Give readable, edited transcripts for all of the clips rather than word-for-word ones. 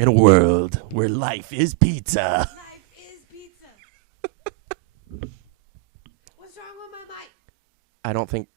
In a world where life is pizza. Life is pizza. What's wrong with my mic? I don't think...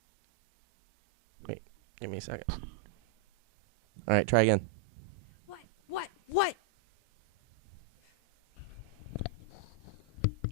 Wait, give me a second. All right, try again. What?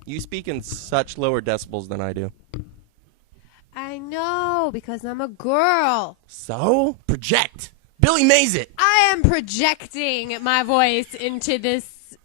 You speak in such lower decibels than I do. I know, because I'm a girl. So? Project. Billy Mays it. I am projecting my voice into this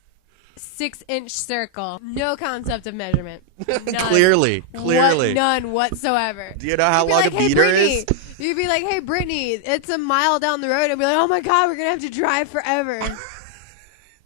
6-inch circle. No concept of measurement. None. Clearly. None whatsoever. Do you know how You'd be long like, a hey, meter Brittany. is? You'd be like, hey, Brittany, it's a mile down the road. I'd be like, oh, my God, we're going to have to drive forever.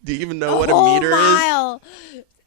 Do you even know what a whole meter mile.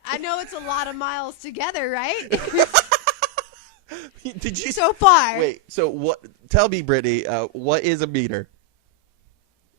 I know it's a lot of miles together, right? is? Did you... So far. Wait, so what? Tell me, Brittany, what is a meter?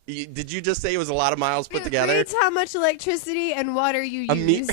Did you just say it was a lot of miles put It together? reads how much electricity and water you A use.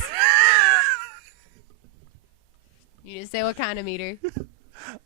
You just say what kind of meter.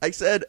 I said,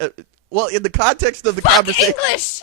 well, in the context of the Fuck conversation... English!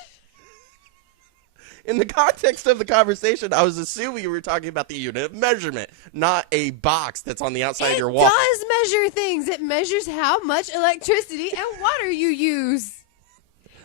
In the context of the conversation, I was assuming you were talking about the unit of measurement, not a box that's on the outside of your wall. It does measure things. It measures how much electricity and water you use.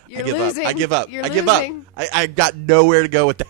You're losing. I give up. You're I give up. losing. I got nowhere to go with that.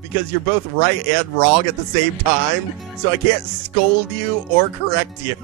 Because you're both right and wrong at the same time, so I can't scold you or correct you.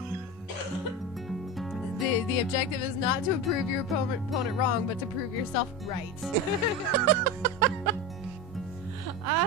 The objective is not to prove your opponent wrong, but to prove yourself right.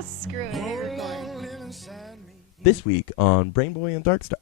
Screw it. Hey, record. This week on Brain Boy and Darkstar.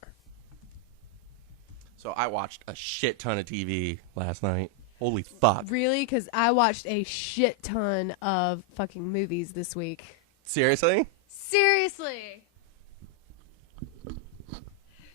So I watched a shit ton of TV last night. Holy fuck. Really? Because I watched a shit ton of fucking movies this week. Seriously? Seriously.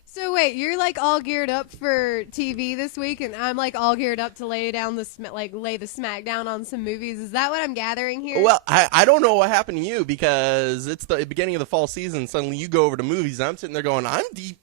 So wait, you're like all geared up for TV this week, and I'm like all geared up to lay down the lay the smack down on some movies. Is that what I'm gathering here? Well, I don't know what happened to you because it's the beginning of the fall season. Suddenly you go over to movies, and I'm sitting there going, I'm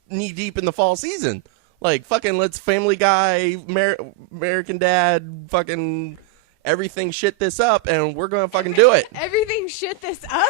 knee deep in the fall season. Like, fucking let's Family Guy, American Dad, fucking everything shit this up, and we're going to fucking do it. Everything shit this up?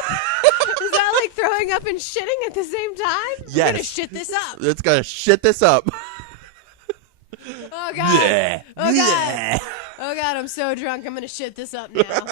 Is that like throwing up and shitting at the same time? Yes. We're gonna shit this up. It's going to shit this up. Oh, God. Bleh. Oh, God. Bleh. Oh, God, I'm so drunk. I'm gonna shit this up now.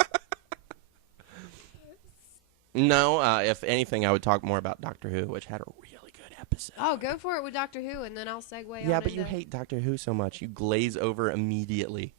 No, if anything, I would talk more about Doctor Who, which had a really good episode. Oh, go for it with Doctor Who, and then I'll segue on. Yeah, but you into- hate Doctor Who so much. You glaze over immediately.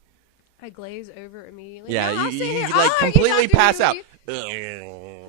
I glaze over immediately. Yeah, No, I'll you sit here. like I'll argue completely Doctor pass Who out. with you.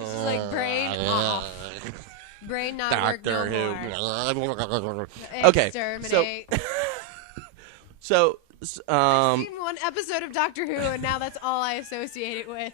This is like brain off. Brain not Doctor work no more. Okay, Exterminate. So, I've seen one episode of Doctor Who, and now that's all I associate it with.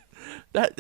that.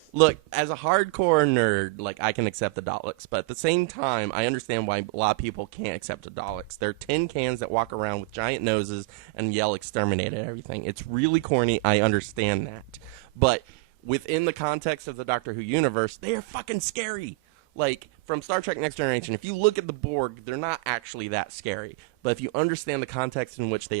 Look, as a hardcore nerd, like I can accept the Daleks, but at the same time, I understand why a lot of people can't accept the Daleks. They're tin cans that walk around with giant noses and yell "exterminate" at everything. It's really corny. I understand that, but within the context of the Doctor Who universe, they are fucking scary. Like, from Star Trek Next Generation, if you look at the Borg, they're not actually that scary. But if you understand the context in which they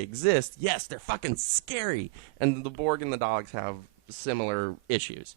exist, yes, they're fucking scary. And the Borg and the Daleks have similar issues.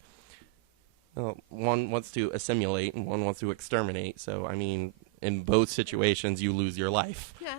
Well, one wants to assimilate and one wants to exterminate. So, I mean, in both situations, you lose your life. Yeah.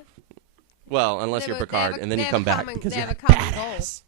Well, unless They you're have a- Picard, they have a- and then they you have come a back common- because they you're have a common badass.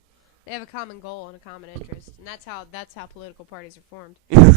They have a common goal and a common interest, and that's how political parties are formed. That's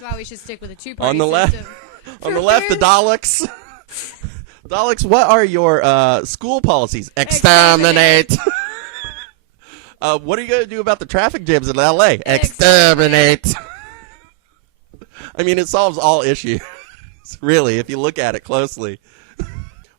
why we should stick with a two-party On the left, system. on the left, the Daleks. Daleks, what are your school policies? Exterminate. What are you going to do about the traffic jams in L.A.? Exterminate. I mean, it solves all issues, really, if you look at it closely.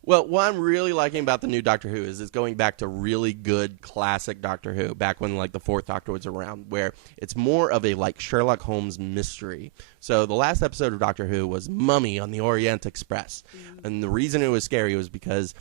Well, what I'm really liking about the new Doctor Who is it's going back to really good classic Doctor Who, back when like the Fourth Doctor was around, where it's more of a like Sherlock Holmes mystery. So the last episode of Doctor Who was Mummy on the Orient Express, and the reason it was scary was because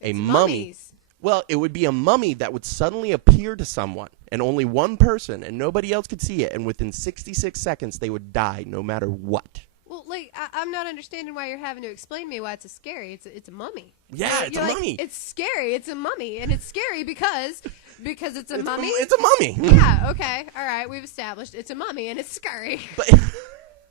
a mummy. Mummies. Well, it would be a mummy that would suddenly appear to someone, and only one person, and nobody else could see it, and within 66 seconds they would die, no matter what. Well, like, I'm not understanding why you're having to explain to me why it's a scary. It's a mummy. Yeah, it's You're a like, mummy. It's scary. It's a mummy, and it's scary because Because it's a mummy? It's a mummy. Yeah, okay. All right, we've established it's a mummy and it's scary. But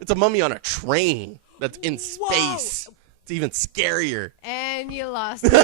it's a mummy on a train that's in space. It's even scarier. And you lost me.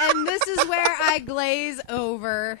And this is where I glaze over.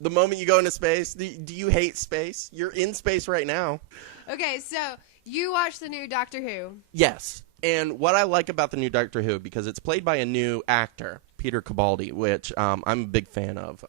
The moment you go into space, do you hate space? You're in space right now. Okay, so you watched the new Doctor Who. Yes. And what I like about the new Doctor Who, because it's played by a new actor, Peter Capaldi, which I'm a big fan of.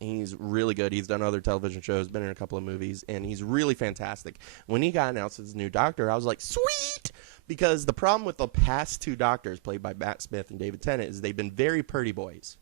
He's really good. He's done other television shows, been in a couple of movies, and he's really fantastic. When he got announced as new Doctor, I was like, sweet! Because the problem with the past two Doctors, played by Matt Smith and David Tennant, is they've been very pretty boys.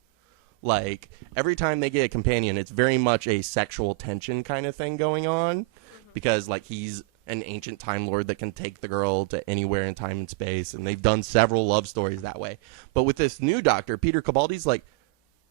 Like, every time they get a companion, it's very much a sexual tension kind of thing going on. Because, like, he's an ancient Time Lord that can take the girl to anywhere in time and space, and they've done several love stories that way. But with this new Doctor, Peter Capaldi's like,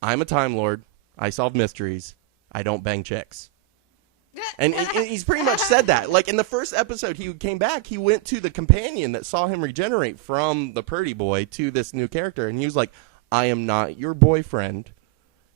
I'm a Time Lord, I solve mysteries, I don't bang chicks. And he's pretty much said that. Like, in the first episode he came back, he went to the companion that saw him regenerate from the pretty boy to this new character, and he was like, I am not your boyfriend.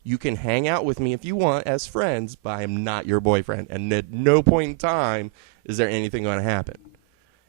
You can hang out with me if you want as friends, but I am not your boyfriend. And at no point in time is there anything going to happen.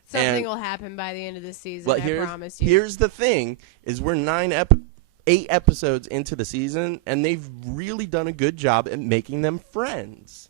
Something will happen by the end of the season, I promise you. Here's the thing, is we're 8 episodes into the season, and they've really done a good job at making them friends.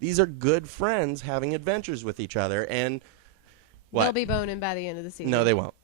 These are good friends having adventures with each other, and what? They'll be boning by the end of the season. No, they won't.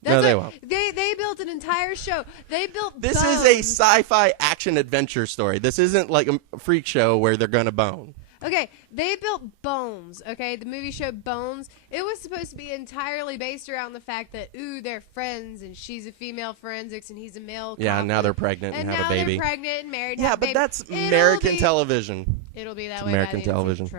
They won't. They built an entire show. They built This bones. is a sci-fi action adventure story. This isn't like a freak show where they're going to bone. Okay, they built Bones, okay? The movie show Bones. It was supposed to be entirely based around the fact that, they're friends, and she's a female forensics, and he's a male Yeah, cop. now they're pregnant and have a baby. And now they're pregnant and married and Yeah, have a but baby. that's American television. It'll be that It's way American by the end of the television. season,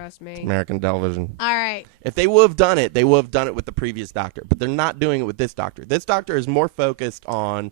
trust me. It's American television. All right. If they would have done it, they would have done it with the previous Doctor. But they're not doing it with this Doctor. This Doctor is more focused on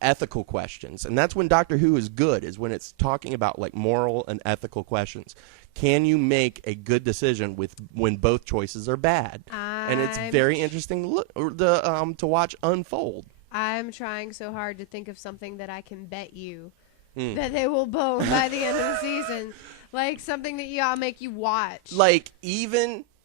ethical questions. And that's when Doctor Who is good, is when it's talking about like moral and ethical questions. Can you make a good decision when both choices are bad? And it's very interesting to watch unfold. I'm trying so hard to think of something that I can bet you that they will bone by the end of the season. Like something that I'll make you watch. Like even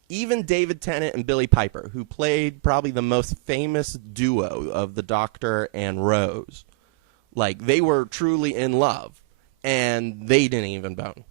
David Tennant and Billie Piper, who played probably the most famous duo of the Doctor and Rose, like they were truly in love, and they didn't even bone.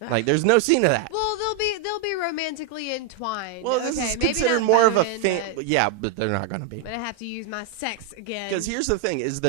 Like there's no scene of that. Well, they'll be romantically entwined. Well, this okay, is maybe considered not more of a boning, yeah, but they're not going to be. I'm gonna have to use my sex again. Because here's the thing: is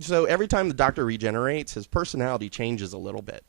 so every time the Doctor regenerates, his personality changes a little bit.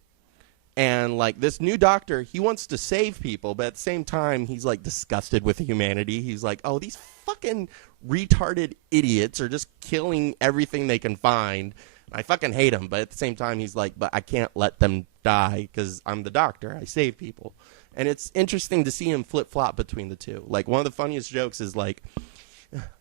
And, like, this new Doctor, he wants to save people, but at the same time, he's, like, disgusted with humanity. He's like, oh, these fucking retarded idiots are just killing everything they can find. I fucking hate them. But at the same time, he's like, but I can't let them die because I'm the Doctor. I save people. And it's interesting to see him flip-flop between the two. Like, one of the funniest jokes is, like,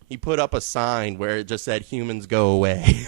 he put up a sign where it just said, humans go away.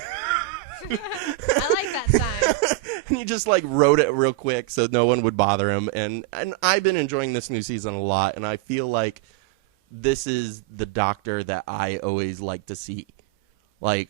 I like that sign. And he just like wrote it real quick so no one would bother him. And I've been enjoying this new season a lot, and I feel like this is the Doctor that I always like to see. Like,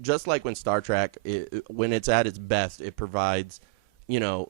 just like when Star Trek, when it's at its best, it provides,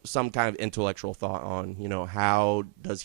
some kind of intellectual thought on, how does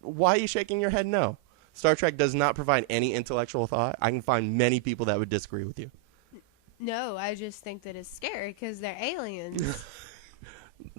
why are you shaking your head no? Star Trek does not provide any intellectual thought. I can find many people that would disagree with you. No, I just think that it's scary because they're aliens.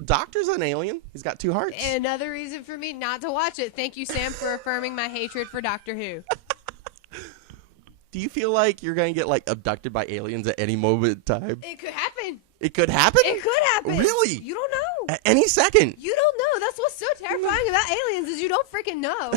Doctor's an alien. He's got 2 hearts. Another reason for me not to watch it. Thank you, Sam, for affirming my hatred for Doctor Who. Do you feel like you're going to get, like, abducted by aliens at any moment in time? It could happen. It could happen? It could happen. Really? You don't know. At any second? You don't know. That's what's so terrifying about aliens is you don't freaking know.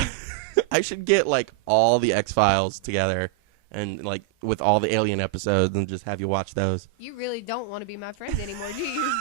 I should get, like, all the X-Files together and, like, with all the alien episodes and just have you watch those. You really don't want to be my friend anymore, do you?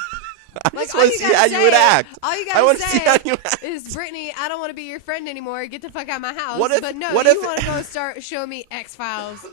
I just want to see how you would act. All you I want gotta to see how you say act. is, Brittany, I don't want to be your friend anymore. Get the fuck out of my house. But no, what you if- want to go start show me X-Files.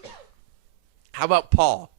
How about Paul?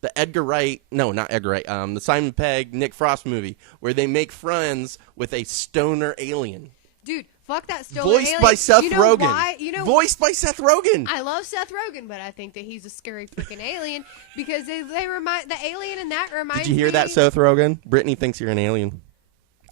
The Edgar Wright, no, not Edgar Wright, the Simon Pegg, Nick Frost movie, where they make friends with a stoner alien. Dude, fuck that stolen Voiced alien. by Seth you know Rogen. Why? You know, Voiced by Seth Rogen. I love Seth Rogen, but I think that he's a scary freaking alien because they remind the alien in that reminds me. Did you hear that, Seth Rogen? Brittany thinks you're an alien.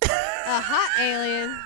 A hot alien.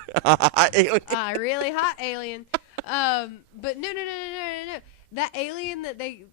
Alien. A really hot alien. But no. That alien that they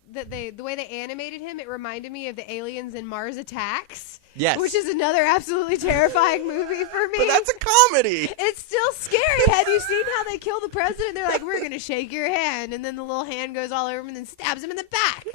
the way they animated him, it reminded me of the aliens in Mars Attacks. Yes. Which is another absolutely terrifying movie for me. But that's a comedy. It's still scary. Have you seen how they kill the president? They're like, we're going to shake your hand. And then the little hand goes all over him and then stabs him in the back.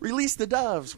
Release the doves.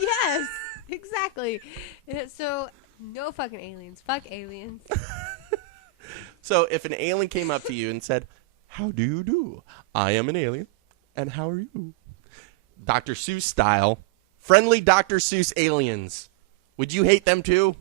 Yes, exactly. And so, no fucking aliens. Fuck aliens. So if an alien came up to you and said, how do you do? I am an alien. And how are you? Dr. Seuss style. Friendly Dr. Seuss aliens. Would you hate them too?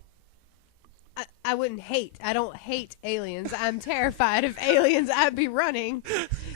I wouldn't hate. I don't hate aliens. I'm terrified of aliens. I'd be running.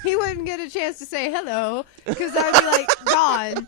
He wouldn't get a chance to say hello because I'd be like, gone.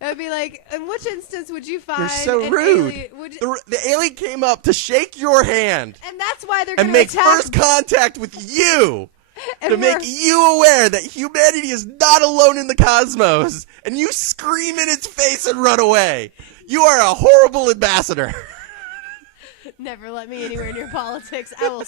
I'd be like, in which instance would you find You're so an rude. alien? The alien came up to shake your hand And that's why they're going and to make attack. first contact with you. And To make you aware that humanity is not alone in the cosmos, and you scream in its face and run away. You are a horrible ambassador. Never let me anywhere near politics. I will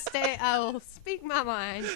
speak my mind.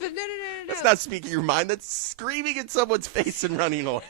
But no. That's not speaking your mind. That's screaming in someone's face and running away.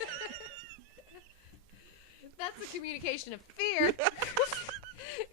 That's the communication of fear.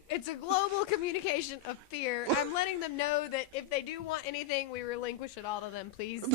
It's a global communication of fear. I'm letting them know that if they do want anything, we relinquish it all to them, please.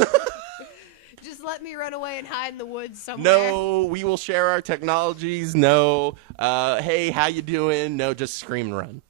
Just let me run away and hide in the woods somewhere. No, we will share our technologies. No, hey, how you doing? No, just scream and run.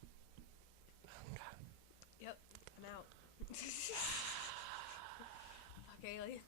Yep, I'm out. Fuck aliens.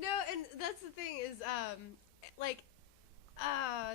No, and that's the thing is, I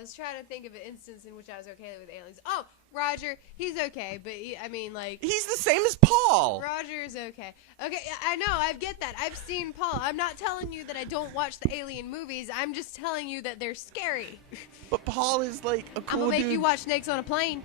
was trying to think of an instance in which I was okay with aliens. Oh, Roger, he's okay, but He's the same as Paul. Roger's okay. Okay, I know, I get that. I've seen Paul. I'm not telling you that I don't watch the alien movies. I'm just telling you that they're scary. But Paul is like a cool I'm gonna make dude. you watch Snakes on a Plane.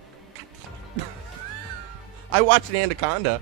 I watched Anaconda.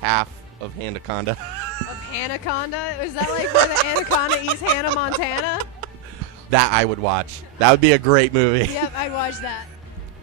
Half of Anaconda. Of Hanaconda? Is that like where the anaconda eats Hannah Montana? That I would watch. That would be a great movie. Yep, I'd watch that.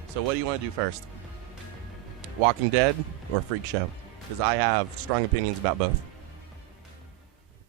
So what do you want to do first? Walking Dead or Freak Show? Because I have strong opinions about both.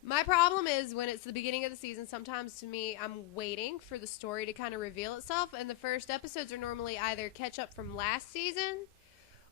My problem is when it's the beginning of the season, sometimes to me, I'm waiting for the story to kind of reveal itself, and the first episodes are normally either catch up from last season,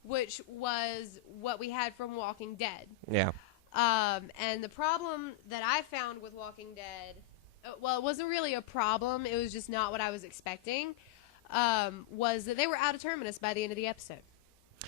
which was what we had from Walking Dead. Yeah. And the problem that I found with Walking Dead, well, it wasn't really a problem, it was just not what I was expecting, was that they were out of Terminus by the end of the episode.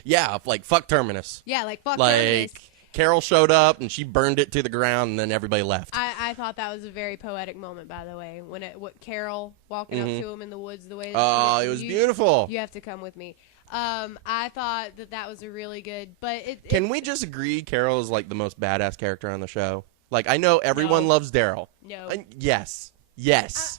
Yeah, like fuck Terminus. Yeah, like fuck Like Terminus. Carol showed up and she burned it to the ground and then everybody left. I thought that was a very poetic moment, by the way, when what Carol walking up to him in the woods the way. Oh, it was beautiful. You have to come with me. I thought that was a really good, but Can we just agree Carol is like the most badass character on the show? Like I know everyone No. loves Daryl. No. Yes. Yes.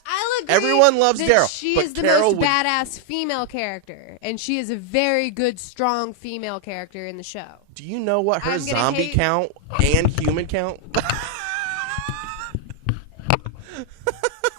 I'll agree. Everyone loves that Daryl, She but is the Carol most would- badass female character, and she is a very good, strong female character in the show. Do you know what her I'm gonna zombie hate- count and human count?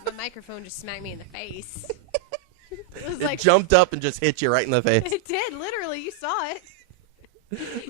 My microphone just smacked me in the face. It was It like jumped up and just hit you right in the face. it did. Literally, you saw it.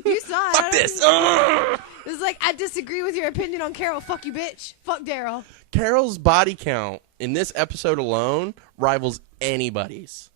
You saw it. Fuck this. Ugh. It was like, I disagree with your opinion on Carol. Fuck you, bitch. Fuck Daryl. Carol's body count in this episode alone rivals anybody's.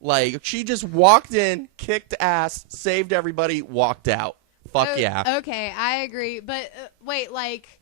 Like, she just walked in, kicked ass, saved everybody, walked out. Fuck yeah. Okay, I agree. But wait, like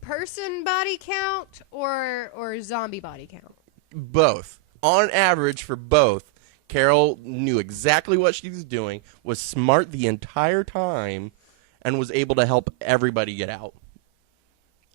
person body count or zombie body count? Both. On average, for both, Carol knew exactly what she was doing, was smart the entire time, and was able to help everybody get out.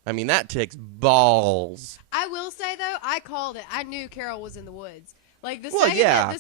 I mean, that takes balls. I will say though, I called it. I knew Carol was in the woods. Like the Well, second yeah.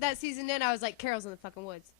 that season ended, I was like, Carol's in the fucking woods.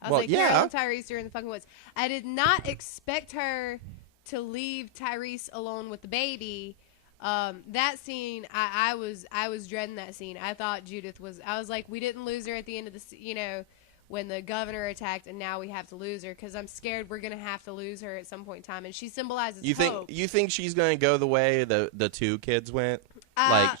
I was Well, like, yeah. Carol and Tyrese are in the fucking woods. I did not expect her to leave Tyrese alone with the baby, That scene, I was dreading that scene. I thought Judith was. I was like, we didn't lose her at the end of the, when the governor attacked, and now we have to lose her because I'm scared we're gonna have to lose her at some point in time. And she symbolizes hope. You think she's gonna go the way the two kids went? Like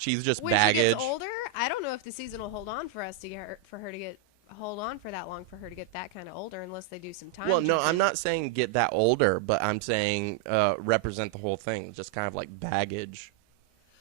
she's just when baggage. She gets older, I don't know if the season will hold on for us to get her, for her to get hold on for that long for her to get that kind of older unless they do some time. Well, no, I'm not saying get that older, but I'm saying represent the whole thing, just kind of like baggage.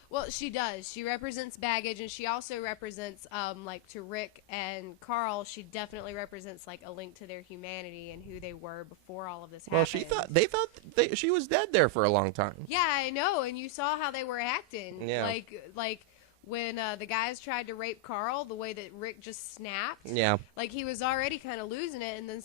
Well, she does. She represents baggage, and she also represents, like, to Rick and Carl, she definitely represents, like, a link to their humanity and who they were before all of this happened. Well, they thought she was dead there for a long time. Yeah, I know, and you saw how they were acting. Yeah. Like when the guys tried to rape Carl, the way that Rick just snapped. Yeah. Like, he was already kind of losing it, and then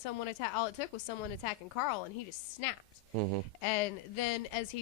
all it took was someone attacking Carl, and he just snapped. Mm-hmm. And then as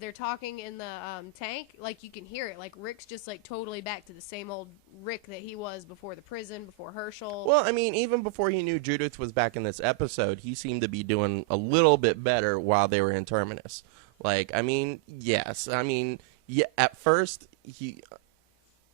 they're talking in the tank, like, you can hear it. Like, Rick's just, like, totally back to the same old Rick that he was before the prison, before Herschel. Well, I mean, even before he knew Judith was back in this episode, he seemed to be doing a little bit better while they were in Terminus. Like, I mean, yes. I mean, yeah, at first,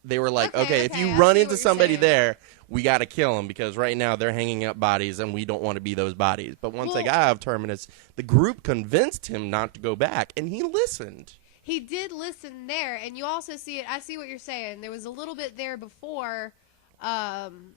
they were like, okay, if you run into somebody there, we got to kill them because right now they're hanging up bodies and we don't want to be those bodies. But once they got out of Terminus, the group convinced him not to go back, and he listened. He did listen there, and you also see it. I see what you're saying. There was a little bit there before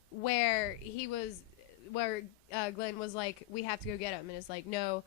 where Glenn was like, we have to go get him. And it's like, no,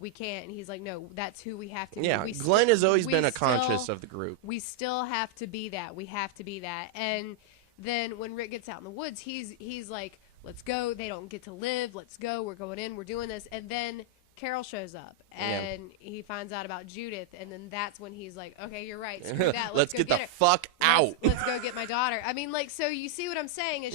we can't. And he's like, no, that's who we have to be. Yeah, Glenn has always been a conscious of the group. We still have to be that. We have to be that. And then when Rick gets out in the woods, he's like, let's go. They don't get to live. Let's go. We're going in. We're doing this. And then Carol shows up, and he finds out about Judith, and then that's when he's like, okay, you're right. Screw that. Let's get the fuck out. Let's go get my daughter. I mean, like, so you see what I'm saying is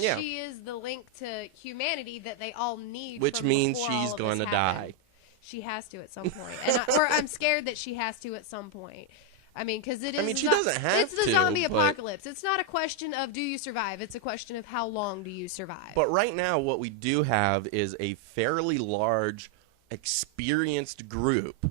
she is the link to humanity that they all need. Which means she's going to die. She has to at some point. Or I'm scared that she has to at some point. I mean, because it is. I mean, she doesn't have It's the zombie apocalypse. It's not a question of do you survive. It's a question of how long do you survive. But right now, what we do have is a fairly large, experienced group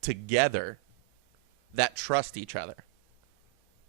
together that trust each other.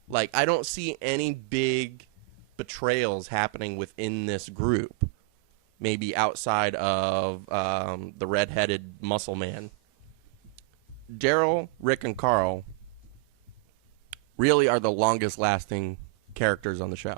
Like, I don't see any big betrayals happening within this group. Maybe outside of the redheaded muscle man. Daryl, Rick, and Carl really are the longest lasting characters on the show.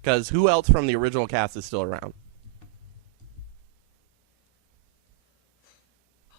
Because who else from the original cast is still around?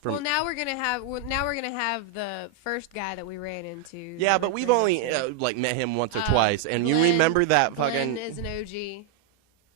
Now we're gonna have the first guy that we ran into. Yeah, but we've only met him once or twice, and Glenn, you remember that fucking. Glenn is an OG.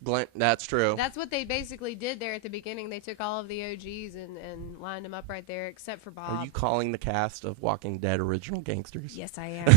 Glenn, that's true. That's what they basically did there at the beginning. They took all of the OGs and lined them up right there, except for Bob. Are you calling the cast of Walking Dead original gangsters? Yes, I am.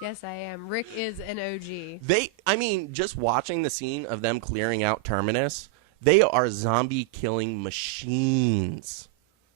Yes, I am. Rick is an OG. Just watching the scene of them clearing out Terminus, they are zombie killing machines.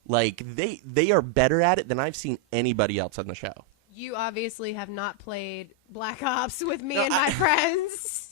Like, they are better at it than I've seen anybody else on the show. You obviously have not played Black Ops with me and my friends.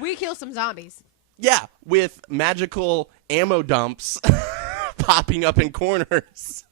We kill some zombies. Yeah, with magical ammo dumps popping up in corners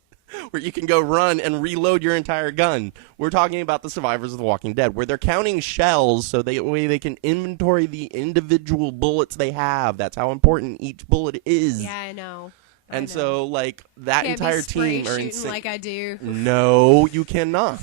where you can go run and reload your entire gun. We're talking about the survivors of The Walking Dead, where they're counting shells so they can inventory the individual bullets they have. That's how important each bullet is. Yeah, I know. And so, like, that entire team are insane. Like I do. No, you cannot.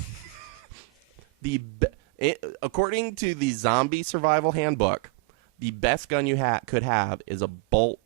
According to the Zombie Survival Handbook, the best gun you could have is a bolt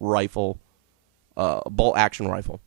action rifle.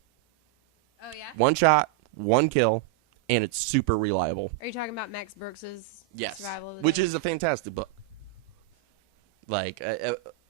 Oh, yeah? One shot, one kill, and it's super reliable. Are you talking about Max Brooks's Survival of the Which Dead? is a fantastic book. Like,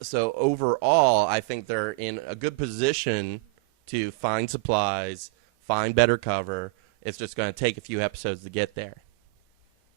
so overall, I think they're in a good position to find supplies, find better cover. It's just going to take a few episodes to get there.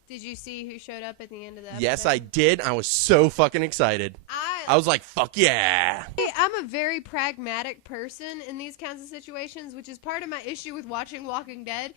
Did you see who showed up at the end of the episode? Yes, I did. I was so fucking excited. I was like, fuck yeah. I'm a very pragmatic person in these kinds of situations, which is part of my issue with watching Walking Dead.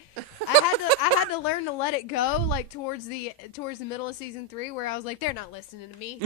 I had to learn to let it go, like towards the middle of season 3, where I was like, they're not listening to me.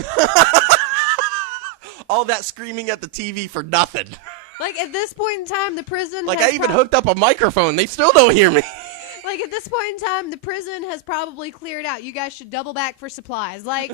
All that screaming at the TV for nothing. Like, at this point in time, the prison I even hooked up a microphone. They still don't hear me. like, at this point in time, the prison has probably cleared out. You guys should double back for supplies. Like,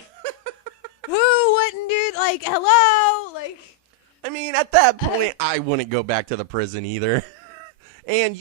who wouldn't do, like, hello? Like, I mean, at that point, I wouldn't go back to the prison either. And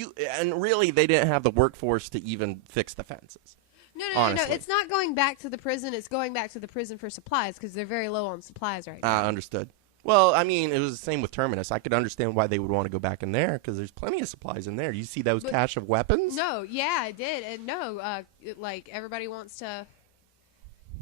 really, they didn't have the workforce to even fix the fences. No. It's not going back to the prison. It's going back to the prison for supplies because they're very low on supplies right now. Understood. Well, I mean, it was the same with Terminus. I could understand why they would want to go back in there because there's plenty of supplies in there. You see those cache of weapons? No, yeah, I did. And no, like, everybody wants to,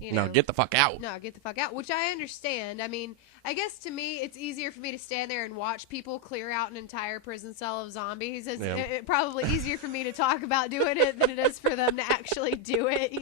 No, get the fuck out. No, get the fuck out, which I understand. I mean, I guess to me, it's easier for me to stand there and watch people clear out an entire prison cell of zombies. It's probably easier for me to talk about doing it than it is for them to actually do it,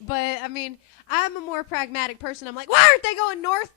But, I mean, I'm a more pragmatic person. I'm like, why aren't they going north?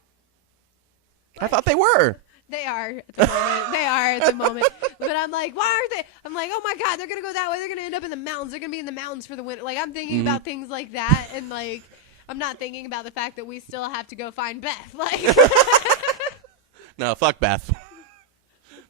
I thought they were. They are at the moment. They are at the moment. But I'm like, why aren't they? I'm like, oh my God, they're going to go that way. They're going to end up in the mountains. They're going to be in the mountains for the winter. Like, I'm thinking about things like that. And, like, I'm not thinking about the fact that we still have to go find Beth. Like, no, fuck Beth.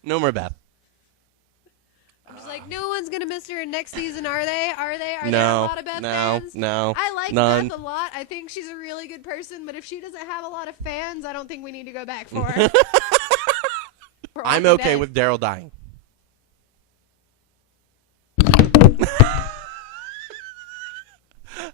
No more Beth. I'm just like, no one's going to miss her in next season, are they? Are there a lot of Beth fans? No, I like none. Beth a lot. I think she's a really good person, but if she doesn't have a lot of fans, I don't think we need to go back for her. I'm okay with Daryl dying.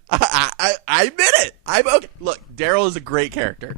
I admit it. I'm okay. Look, Daryl is a great character.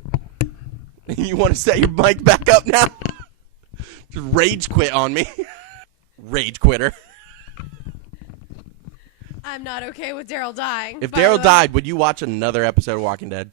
You want to set your mic back up now? Just rage quit on me. Rage quitter. I'm not okay with Daryl dying. If Daryl died, would you watch another episode of Walking Dead?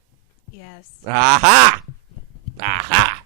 Yes. Aha! Aha!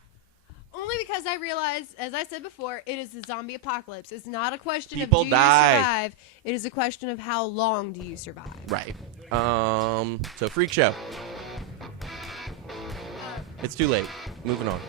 Only because I realize, as I said before, it is a zombie apocalypse. It's not a question People of do die. you survive. It is a question of how long do you survive. Right. So Freak Show. It's too late. Moving on.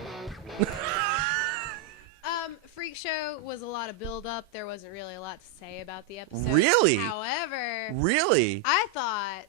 Freak Show was a lot of build-up. There wasn't really a lot to say about the episode. Really? However, Really? I thought,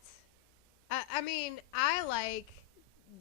I mean, I like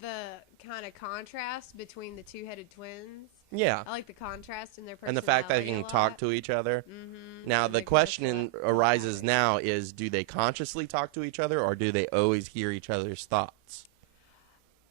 the kind of contrast between the two-headed twins. Yeah. I like the contrast in their personality. And the fact that they can talk to each other. Mm-hmm. Now, the question arises now is, do they consciously talk to each other, or do they always hear each other's thoughts?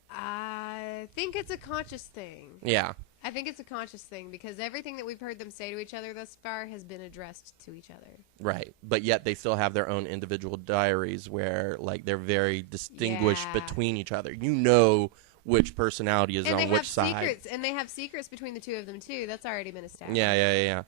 I think it's a conscious thing. Yeah. I think it's a conscious thing because everything that we've heard them say to each other thus far has been addressed to each other. Right. But yet they still have their own individual diaries where, like, they're very distinguished between each other. You know which personality is on which side. Secrets, and they have secrets between the two of them, too. That's already been established. Yeah.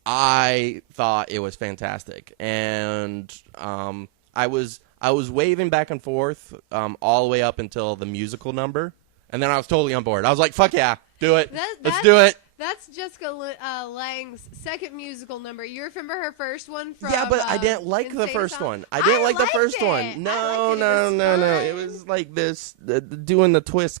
I thought it was fantastic. And I was waving back and forth all the way up until the musical number. And then I was totally on board. I was like, fuck yeah, do it. Let's do it. That's Jessica Lange's second musical number. You remember her first one from Yeah, but I didn't like the first one. I didn't like the first one. No. It was like this doing the twist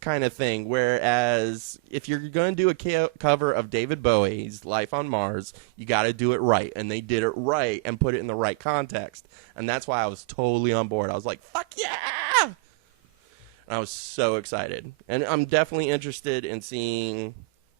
kind of thing. Whereas if you're going to do a cover of David Bowie's Life on Mars, you got to do it right. And they did it right and put it in the right context. And that's why I was totally on board. I was like, fuck yeah! I was so excited. And I'm definitely interested in seeing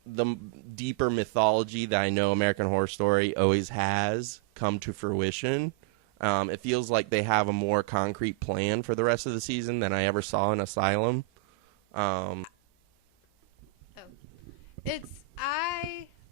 the deeper mythology that I know American Horror Story always has come to fruition. It feels like they have a more concrete plan for the rest of the season than I ever saw in Asylum.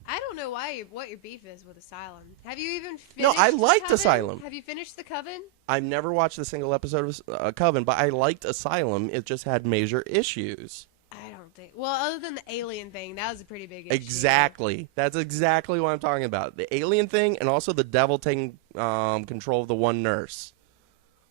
I don't know what your beef is with Asylum. Have you even finished No, I liked Coven? Asylum. Have you finished The Coven? I've never watched a single episode of Coven, but I liked Asylum. It just had major issues. I don't think. Well, other than the alien thing, that was a pretty big issue. Exactly. That's exactly what I'm talking about. The alien thing and also the devil taking control of the one nurse.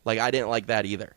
Like, I didn't like that either.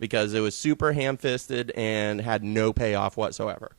Because it was super ham-fisted and had no payoff whatsoever.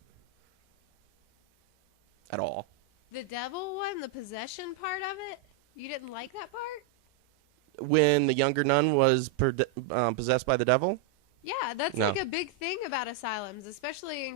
At all. The devil one, the possession part of it? You didn't like that part? When the younger nun was possessed by the devil? Yeah, that's like a big thing about asylums, especially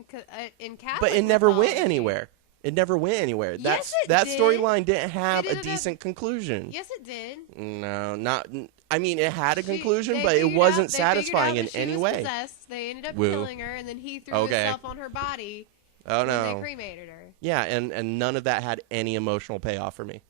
in Catholic. But it never mythology. went anywhere. It never went anywhere. Yes, that did. storyline didn't have a decent conclusion. Yes, it did. No, not. I mean, it had a conclusion, They but it figured wasn't out satisfying in that she any was way. Possessed. They ended up Woo. killing her, and then he threw Okay. himself on her body. Oh and no! They cremated her. Yeah, and none of that had any emotional payoff for me.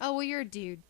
Oh well, you're a dude.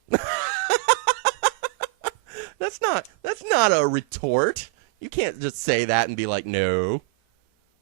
That's not a retort. You can't just say that and be like, no.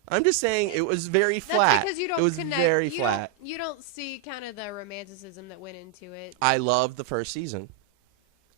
I'm just saying it was very flat. That's because you don't it was connect. very flat. You don't see kind of the romanticism that went into it. I loved the first season.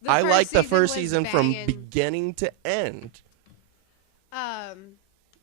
The I first liked the season first was season from banging. beginning to end.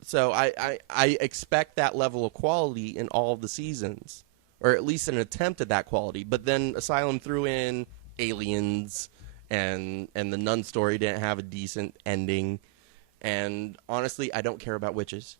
So I expect that level of quality in all of the seasons, or at least an attempt at that quality. But then Asylum threw in aliens, and the nun story didn't have a decent ending. And honestly, I don't care about witches.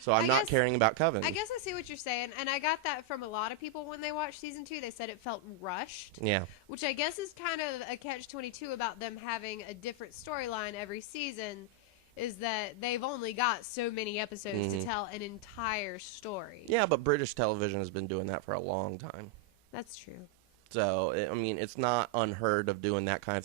So I'm not caring about Coven. I guess I see what you're saying, and I got that from a lot of people when they watched season 2. They said it felt rushed. Yeah. Which I guess is kind of a catch-22 about them having a different storyline every season, is that they've only got so many episodes to tell an entire story. Yeah, but British television has been doing that for a long time. That's true. So, I mean, it's not unheard of doing that kind of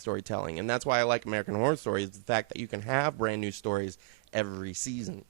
storytelling. And that's why I like American Horror Story, is the fact that you can have brand new stories every season.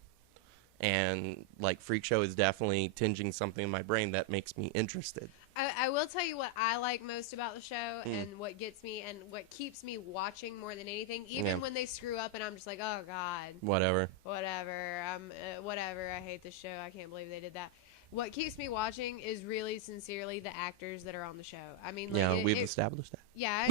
And, like, Freak Show is definitely tinging something in my brain that makes me interested. I will tell you what I like most about the show and what gets me and what keeps me watching more than anything, even when they screw up and I'm just like, oh, God. Whatever. Whatever. I hate this show. I can't believe they did that. What keeps me watching is really sincerely the actors that are on the show. I mean, like, we've established that. Yeah,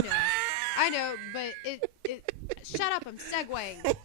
I know, but it shut up, I'm segueing.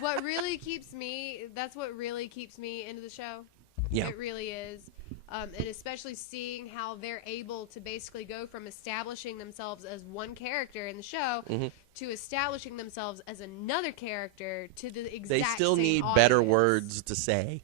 What really keeps me, that's what really keeps me into the show. Yeah. It really is. And especially seeing how they're able to basically go from establishing themselves as one character in the show to establishing themselves as another character to the exact They still same need audience. better words to say.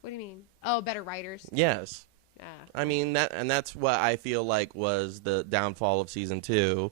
What do you mean? Oh, better writers. Yes. Yeah. I mean, that's what I feel like was the downfall of season 2,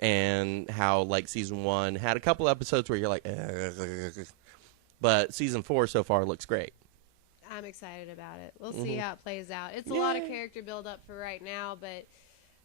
and how, like, season 1 had a couple episodes where you're like, but season 4 so far looks great. I'm excited about it. We'll see how it plays out. It's a lot of character build up for right now, but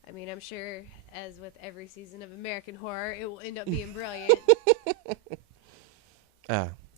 I mean, I'm sure, as with every season of American Horror, it will end up being brilliant.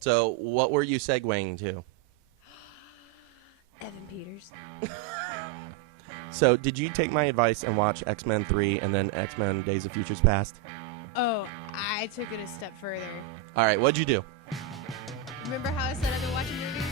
So what were you segueing to? Evan Peters. So did you take my advice and watch X-Men 3 and then X-Men Days of Futures Past? Oh, I took it a step further. All right, what'd you do? Remember how I said I've been watching movies?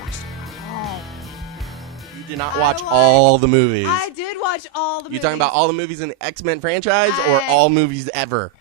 Watched them all. You did not watch all the movies. I did watch all the movies. You talking about all the movies in the X-Men franchise or all movies ever?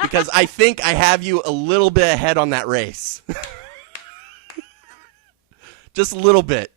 Because I think I have you a little bit ahead on that race. Just a little bit.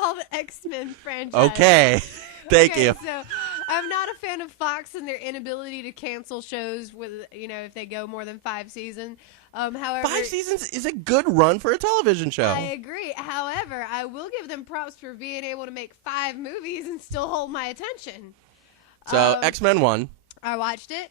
All the X-Men franchise. Okay. Thank you. So I'm not a fan of Fox and their inability to cancel shows with, if they go more than 5 seasons. However, 5 seasons is a good run for a television show. I agree. However, I will give them props for being able to make 5 movies and still hold my attention. So X-Men 1. I watched it.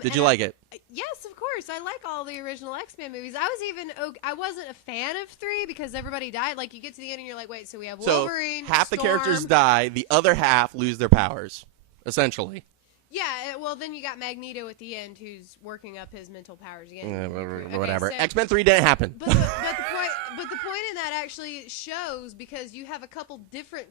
Did you like it? Yes, of course. I like all the original X-Men movies. I wasn't a fan of 3 because everybody died. Like, you get to the end and you're like, wait, so we have Wolverine, so half Storm. the characters die, the other half lose their powers, essentially. Yeah, well, then you got Magneto at the end who's working up his mental powers again. Whatever. So, X-Men 3 didn't happen. But the point in that actually shows, because you have a couple different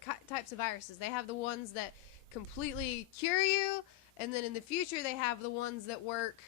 types of viruses. They have the ones that completely cure you, and then in the future they have the ones that work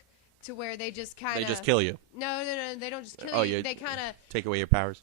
to where they just kind of... They just kill you. No, they don't just kill you. They kind of... Take away your powers.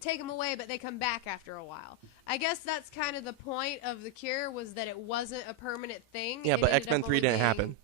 Take them away, but they come back after a while. I guess that's kind of the point of the cure, was that it wasn't a permanent thing. Yeah, but X-Men 3 didn't happen.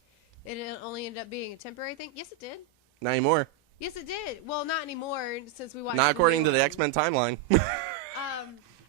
It only ended up being a temporary thing. Yes, it did. Not anymore. Yes, it did. Well, not anymore, since we watched... Not according to the X-Men timeline.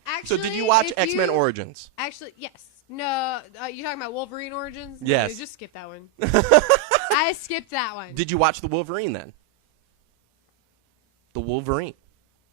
Actually, so did you watch X-Men Origins? Actually, yes. No, you talking about Wolverine Origins? Yes. No, just skip that one. I skipped that one. Did you watch the Wolverine then? The Wolverine.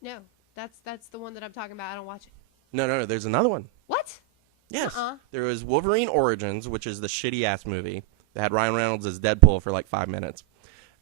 No, that's the one that I'm talking about. I don't watch it. No, there's another one. What? Yes. There was Wolverine Origins, which is the shitty-ass movie that had Ryan Reynolds as Deadpool for like 5 minutes.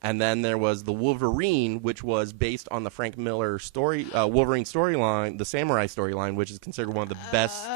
And then there was the Wolverine, which was based on the Frank Miller Wolverine storyline, the Samurai storyline, which is considered one of the best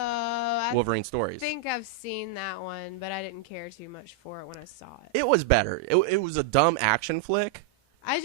Wolverine stories. I think I've seen that one, but I didn't care too much for it when I saw it. It was better. It was a dumb action flick,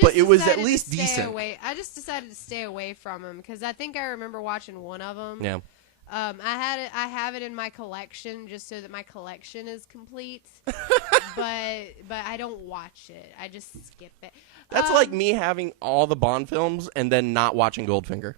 but it was at least decent. I just decided to stay away from them because I think I remember watching one of them. Yeah. I have it in my collection just so that my collection is complete. but I don't watch it. I just skip it. That's like me having all the Bond films and then not watching Goldfinger.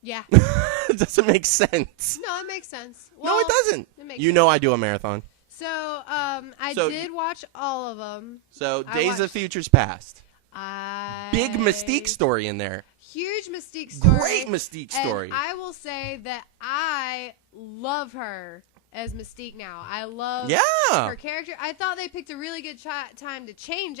Yeah. It doesn't make sense. No, it makes sense. No, it doesn't. It makes You sense. know I do a marathon. So, I did watch all of them. So, I Days of watched- Futures Past. I Big Mystique story in there. Huge Mystique story. Great Mystique story. And I will say that I love her as Mystique now. I love her character. I thought they picked a really good time to change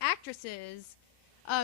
actresses.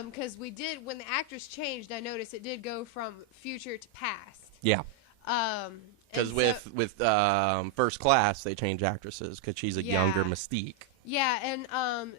Because when the actress changed, I noticed it did go from future to past. Yeah. Because with First Class, they change actresses because she's a younger Mystique. Yeah, and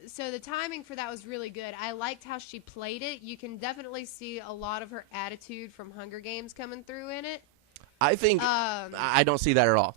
so the timing for that was really good. I liked how she played it. You can definitely see a lot of her attitude from Hunger Games coming through in it. I think I don't see that at all.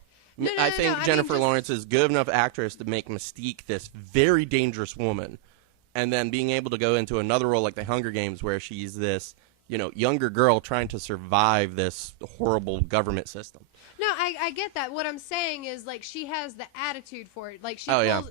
I think Jennifer Lawrence is good enough actress to make Mystique this very dangerous woman, and then being able to go into another role like the Hunger Games where she's this younger girl trying to survive this horrible government system. No, I get that. What I'm saying is, like, she has the attitude for it. Like,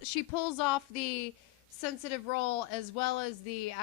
she pulls off the sensitive role as well as the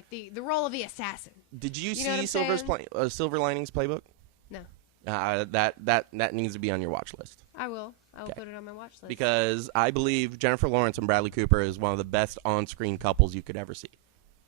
the role of the assassin. Did you see Silver Linings Playbook? No. That needs to be on your watch list. I will put it on my watch list. Because I believe Jennifer Lawrence and Bradley Cooper is one of the best on-screen couples you could ever see.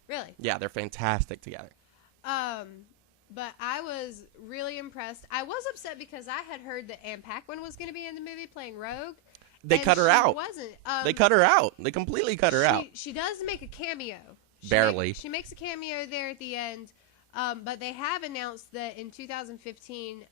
Really? Yeah, they're fantastic together. But I was really impressed. I was upset because I had heard that Anne Paquin was going to be in the movie playing Rogue. They cut her out. Wasn't. They cut her out. They completely cut her out. She does make a cameo. Barely. She makes a cameo there at the end. But they have announced that in 2015,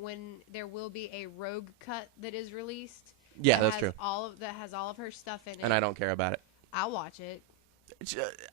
when there will be a Rogue cut that is released. Yeah, that's true. That has all of her stuff in it. And I don't care about it. I'll watch it.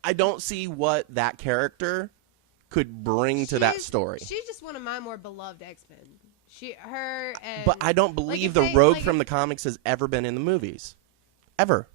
I don't see what that character could bring to that story. She's just one of my more beloved X-Men. But I don't believe the Rogue from the comics has ever been in the movies. Ever.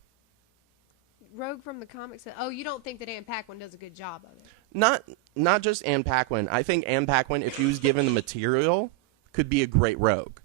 Rogue from the comics. Oh, you don't think that Anne Paquin does a good job of it? Not just Anne Paquin. I think Anne Paquin, if she was given the material, could be a great Rogue.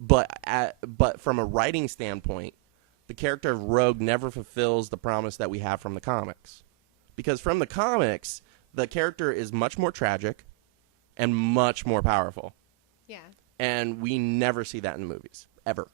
But from a writing standpoint, the character of Rogue never fulfills the promise that we have from the comics. Because from the comics, the character is much more tragic and much more powerful. Yeah. And we never see that in the movies. Ever.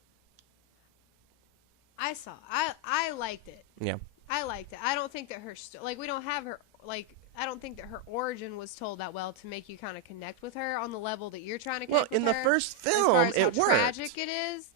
I liked it. Yeah. I liked it. I don't think that we don't have her, I don't think that her origin was told that well to make you kind of connect with her on the level that you're trying to connect with her. Well, in the first film, as far as it how worked. tragic it is.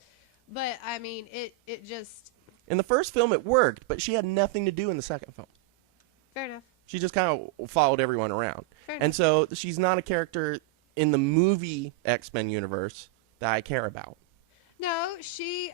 But, I mean, it just... In the first film, it worked, but she had nothing to do in the second film. Fair enough. She just kind of followed everyone around. Fair and so she's not a character in the movie X-Men universe that I care about. No, she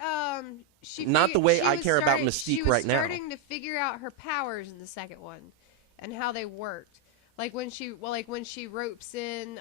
not the way I care about Mystique right now. She was starting to figure out her powers in the second one and how they worked. Like when she ropes in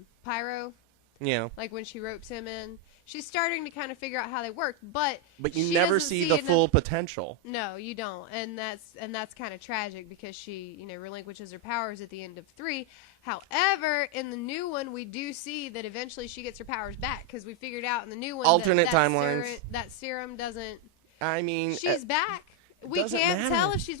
Pyro. Yeah. Like when she ropes him in. She's starting to kind of figure out how they work, but you never see the full potential. No, you don't, and that's kind of tragic because she, relinquishes her powers at the end of 3. However, in the new one, we do see that eventually she gets her powers back because we figured out in the new one alternate timelines that serum doesn't. I mean, she's back. We can't tell if she's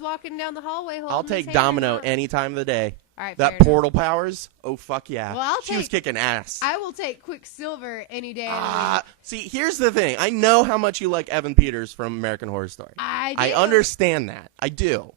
walking down the hallway. I'll take Domino any time of the day. All right, that portal powers, oh fuck yeah! Well, she was kicking ass. I will take Quicksilver any day. See, here's the thing. I know how much you like Evan Peters from American Horror Story. I understand that. I do,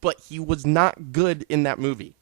but he was not good in that movie.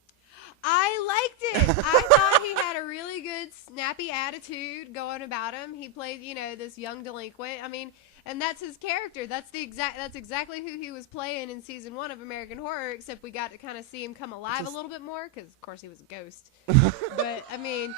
I liked it. I thought he had a really good, snappy attitude going about him. He played, this young delinquent. I mean. And that's his character. That's exactly who he was playing in season 1 of American Horror, except we got to kind of see him come alive a little bit more because, of course, he was a ghost. But, I mean,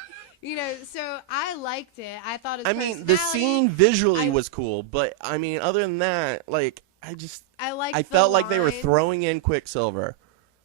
so I liked it. I thought his personality... the scene visually was cool, but, I mean, other than that, I felt like they were throwing in Quicksilver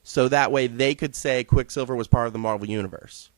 so that way they could say Quicksilver was part of the Marvel Universe.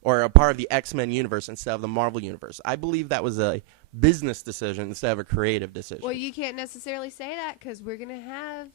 Or a part of the X-Men universe instead of the Marvel universe. I believe that was a business decision instead of a creative decision. Well, you can't necessarily say that because we're going to have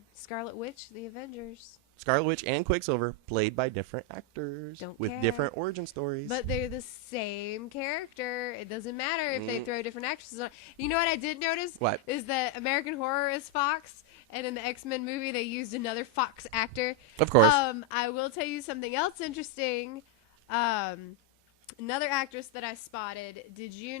Scarlet Witch, the Avengers. Scarlet Witch and Quicksilver played by different actors Don't with care. different origin stories. But they're the same character. It doesn't matter if they throw different actresses on. You know what I did notice? What? Is that American Horror is Fox, and in the X-Men movie they used another Fox actor. Of course. I will tell you something else interesting. Another actress that I spotted. Did you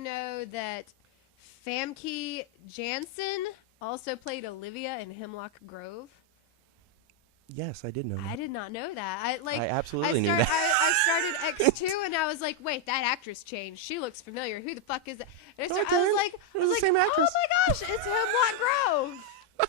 know that Famke Janssen also played Olivia in Hemlock Grove? Yes, I did know that. I did not know that. I absolutely knew that. I started X2 and I was like, wait, that actress changed. She looks familiar. Who the fuck is that? And I was like, same oh actress. my gosh, it's Hemlock Grove.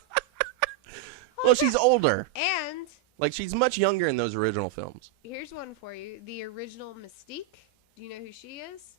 Well, she's older. And Like, she's much younger in those original films. here's one for you. The original Mystique. Do you know who she is?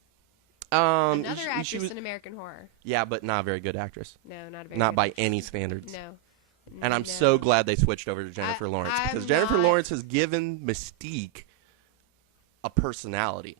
Another Another actress in American Horror. Yeah, but not a very good actress. No, not a very Not good by actress. any standards. No. And I'm No. so glad they switched over to Jennifer Lawrence because I'm Jennifer not- Lawrence has given Mystique a personality.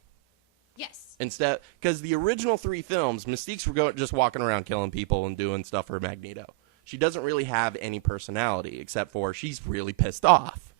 Yes. Instead, because the original 3 films, Mystique's just walking around killing people and doing stuff for Magneto. She doesn't really have any personality except for she's really pissed off.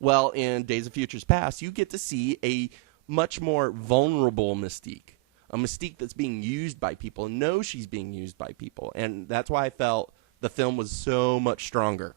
Well, in Days of Futures Past, you get to see a much more vulnerable Mystique. A Mystique that's being used by people and knows she's being used by people. And that's why I felt the film was so much stronger.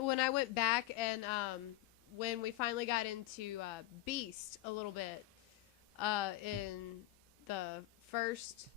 When I went back and when we finally got into Beast a little bit in the first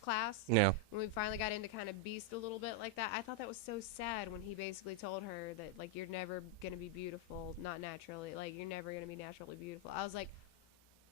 class, Yeah. when we finally got into kind of Beast a little bit like that, I thought that was so sad when he basically told her that, like, you're never going to be beautiful, not naturally. Like, you're never going to be naturally beautiful. I was like,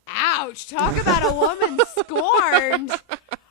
ouch, talk about a woman scorned.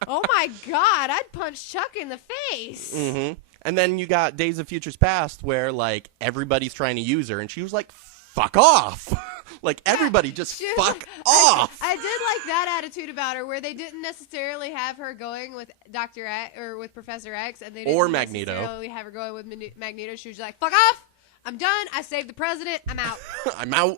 Oh, my God, I'd punch Chuck in the face. Mm-hmm. And then you got Days of Futures Past where, like, everybody's trying to use her, and she was like, fuck off. Like, everybody just She was fuck like- off. I did like that attitude about her, where they didn't necessarily have her going with Dr. X or with Professor X, and they didn't Or Magneto. necessarily have her going with Magneto. She was just like, "Fuck off! I'm done. I saved the president. I'm out. I'm out.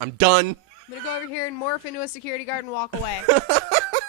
I'm done. I'm gonna go over here and morph into a security guard and walk away."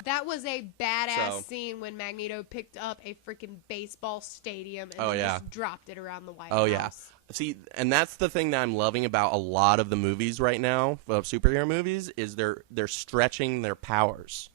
That was a badass So- scene when Magneto picked up a freaking baseball stadium and Oh, then yeah. just dropped it around the White Oh, House. yeah. See, and that's the thing that I'm loving about a lot of the movies right now, of superhero movies, is they're stretching their powers.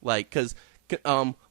Like, because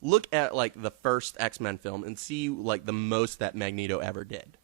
look at, like, the first X-Men film and see, like, the most that Magneto ever did.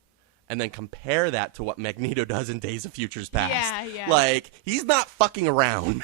And then compare that to what Magneto does in Days of Futures Past. Yeah. Like, he's not fucking around.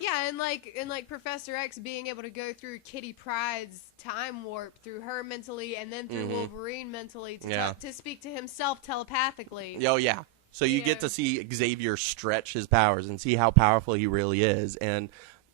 Yeah, and like Professor X being able to go through Kitty Pryde's time warp through her mentally, and then through Wolverine mentally to, Yeah. to speak to himself telepathically. Oh, yeah. So you get to see Xavier stretch his powers and see how powerful he really is. And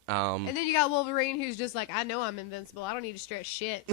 And then you got Wolverine, who's just like, I know I'm invincible. I don't need to stretch shit.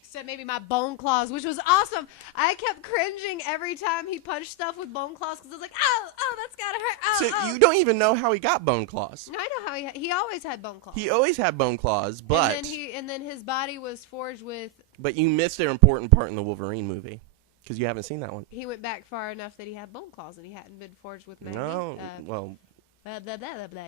Except maybe my bone claws, which was awesome. I kept cringing every time he punched stuff with bone claws because I was like, oh, that's gotta hurt. Oh, so oh. you don't even know how he got bone claws. No, I know how he always had bone claws. He always had bone claws, but and then his body was forged with. but you missed an important part in the Wolverine movie because you haven't seen that one. He went back far enough that he had bone claws and he hadn't been forged with No, well, blah, blah, blah, blah, blah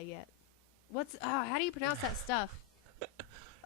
yet. How do you pronounce that stuff?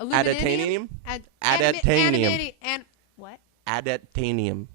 Adamantium? Adamantium. Adamantium. And what? Adamantium.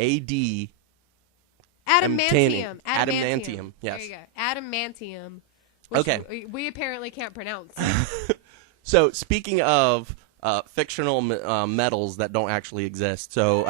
A-D. Adamantium. Adamantium, yes. There you go. Adamantium. Which Okay. we apparently can't pronounce. So speaking of fictional metals that don't actually exist, so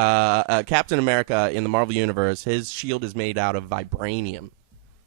Captain America in the Marvel Universe, his shield is made out of vibranium,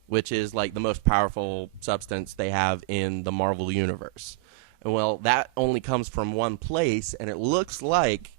which is like the most powerful substance they have in the Marvel Universe. And well, that only comes from one place, and it looks like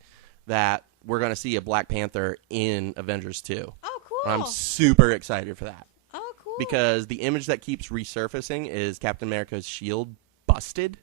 that we're going to see a Black Panther in Avengers 2. Oh, cool. And I'm super excited for that. Oh, cool. Because the image that keeps resurfacing is Captain America's shield busted,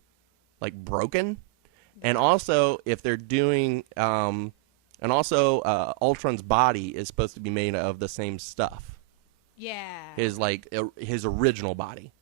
like broken. And also, if they're doing, Ultron's body is supposed to be made of the same stuff. Yeah. His original body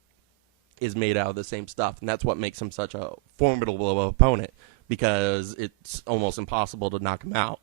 is made out of the same stuff, and that's what makes him such a formidable opponent, because it's almost impossible to knock him out.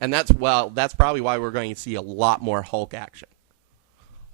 And that's probably why we're going to see a lot more Hulk action.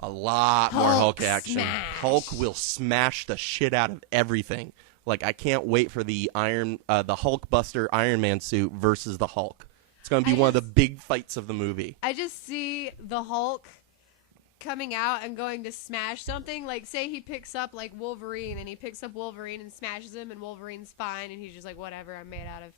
A lot more Hulk action. smash. Hulk will smash the shit out of everything. Like, I can't wait for the Hulk Buster Iron Man suit versus the Hulk. It's going to be one of the big fights of the movie. I just see the Hulk coming out and going to smash something. Like, say he picks up, like, Wolverine, and he picks up Wolverine and smashes him, and Wolverine's fine, and he's just like, whatever, I'm made out of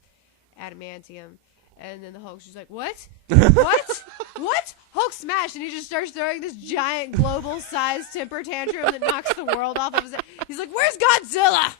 adamantium. And then the Hulk's just like, what? What? What? Hulk smashed, and he just starts throwing this giant global-sized temper tantrum that knocks the world off of his head. He's like, where's Godzilla?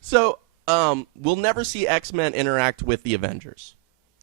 So, we'll never see X-Men interact with the Avengers.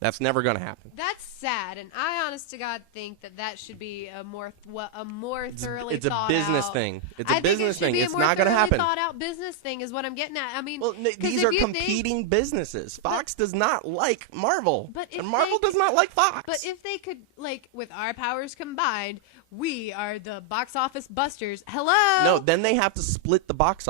That's never going to happen. That's sad, and I, honest to God, think that should be a more thoroughly It's a business thing. It's a business thing. It's not going to happen. Thought out business thing is what I'm getting at. I mean, well, these are competing businesses. Fox does not like Marvel, and Marvel does not like Fox. But if they could, like, with our powers combined, we are the box office busters. Hello. No, then they have to split the box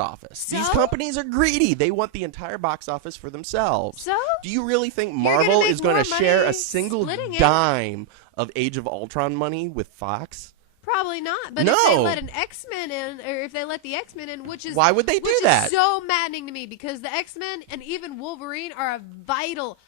office. So? These companies are greedy. They want the entire box office for themselves. So? Do you really think Marvel is going to share a single dime of Age of Ultron money with Fox? Probably not. But no. If they let an X-Men in, or if they let the X-Men in, which is why would they do that? Is so maddening to me because the X-Men and even Wolverine are a vital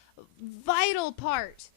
part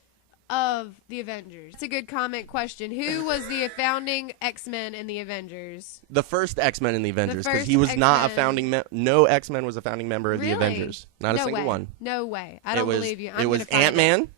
of the Avengers. It's a good comment question. Who was the founding X-Men in the Avengers? The first X-Men in the Avengers, because he was not a founding. No X-Men was a founding member of the Avengers. Not a single one. No way. I don't believe you. It was Ant-Man,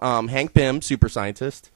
Hank Pym, super scientist,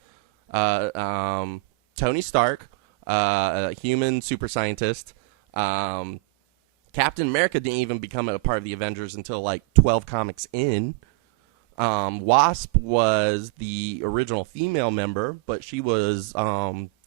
Tony Stark, a human super scientist. Captain America didn't even become a part of the Avengers until like 12 comics in. Wasp was the original female member, but she was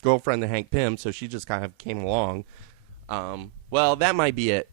girlfriend to Hank Pym, so she just kind of came along. Well, that might be it.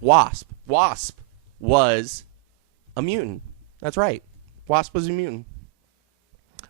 Wasp was a mutant. That's right. Wasp was a mutant.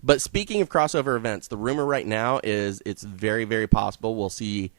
But speaking of crossover events, the rumor right now is it's very, very possible we'll see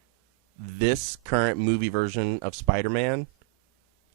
this current movie version of Spider-Man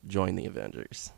join the Avengers.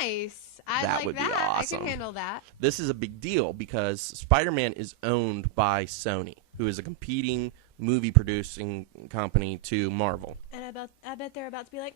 Nice. I that like would that. be awesome. I can handle that. This is a big deal because Spider-Man is owned by Sony, who is a competing movie-producing company to Marvel. And I bet they're about to be like,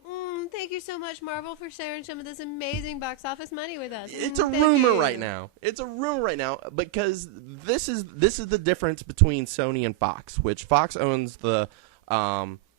thank you so much, Marvel, for sharing some of this amazing box office money with us. It's a rumor right now. It's a rumor right now because this is the difference between Sony and Fox, which Fox owns the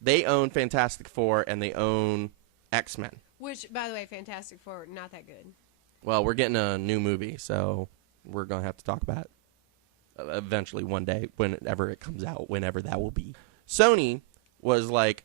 they own Fantastic Four and they own X-Men. Which, by the way, Fantastic Four, not that good. Well, we're getting a new movie, so we're going to have to talk about it eventually one day, whenever it comes out, whenever that will be. Sony was like,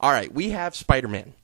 all right, we have Spider-Man.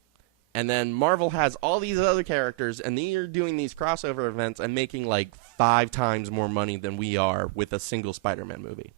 And then Marvel has all these other characters, and they're doing these crossover events and making like 5 times more money than we are with a single Spider-Man movie.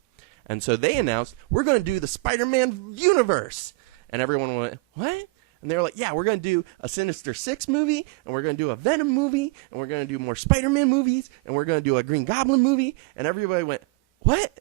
And so they announced, we're going to do the Spider-Man universe. And everyone went, what? And they were like, yeah, we're going to do a Sinister Six movie, and we're going to do a Venom movie, and we're going to do more Spider-Man movies, and we're going to do a Green Goblin movie. And everybody went, what?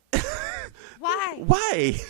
Why? Why?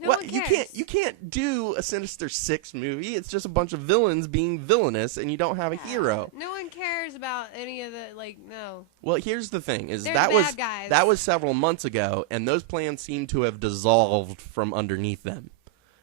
No one cares. You can't do a Sinister Six movie. It's just a bunch of villains being villainous, and you don't have a hero. No one cares about any of the, no. Well, here's the thing: is They're that was several months ago, and those plans seem to have dissolved from underneath them.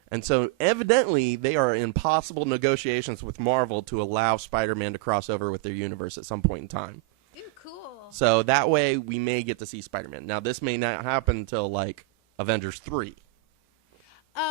And so, evidently, they are in possible negotiations with Marvel to allow Spider-Man to cross over with their universe at some point in time. Ooh, cool. So that way, we may get to see Spider-Man. Now, this may not happen until like Avengers 3.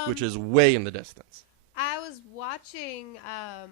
Which is way in the distance. I was watching,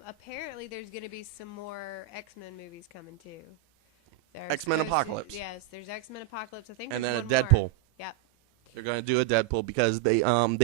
apparently there's going to be some more X-Men movies coming too. X-Men Apocalypse. Yes, there's X-Men Apocalypse. I think and there's then one a Deadpool. More. Yep. They're going to do a Deadpool because they've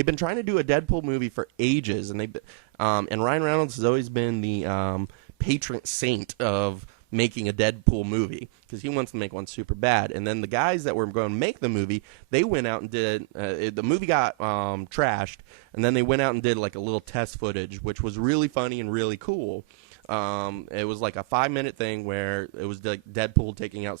been trying to do a Deadpool movie for ages, and and Ryan Reynolds has always been the patron saint of making a Deadpool movie because he wants to make one super bad. And then the guys that were going to make the movie, they went out and did the movie got trashed, and then they went out and did like a little test footage, which was really funny and really cool. It was like a 5-minute thing where it was like Deadpool taking out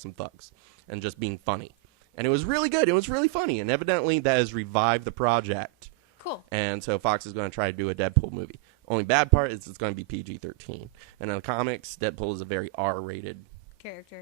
some thugs and just being funny. And it was really good. It was really funny. And evidently that has revived the project. Cool. And so Fox is going to try to do a Deadpool movie. Only bad part is it's going to be PG-13. And in the comics, Deadpool is a very R-rated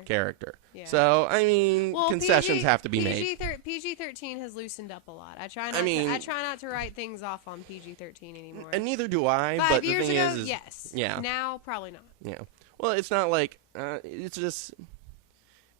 character. Yeah. So, I mean, concessions have to be made. PG-13 has loosened up a lot. I try not to write things off on PG-13 anymore. And neither do I. 5 but years the thing ago, is, yes. Yeah. Now, probably not. Yeah. Well, it's not like it's just.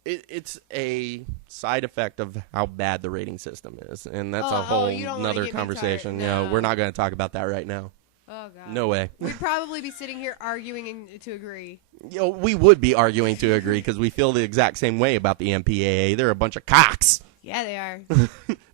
It's a side effect of how bad the rating system is, and that's a Oh, whole you don't wanna another get me conversation. started. No, we're not going to talk about that right now. Oh god. No way. We'd probably be sitting here arguing to agree. We would be arguing to agree because we feel the exact same way about the MPAA. They're a bunch of cocks. Yeah, they are.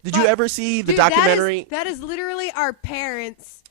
Did you ever see the Dude, documentary? That is literally our parents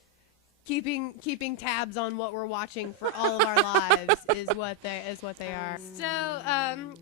keeping tabs on what we're watching for all of our lives is what they are. So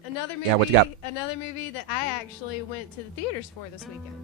another movie. Yeah, what you got? Another movie that I actually went to the theaters for this weekend.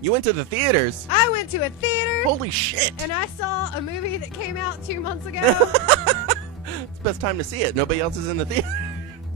You went to the theaters? I went to a theater. Holy shit! And I saw a movie that came out 2 months ago. It's the best time to see it. Nobody else is in the theater.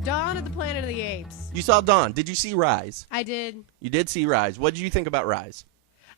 Dawn of the Planet of the Apes. You saw Dawn. Did you see Rise? I did. You did see Rise. What did you think about Rise?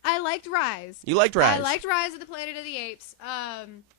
I liked Rise. You liked Rise? I liked Rise of the Planet of the Apes.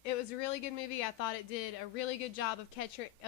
It was a really good movie. I thought it did a really good job of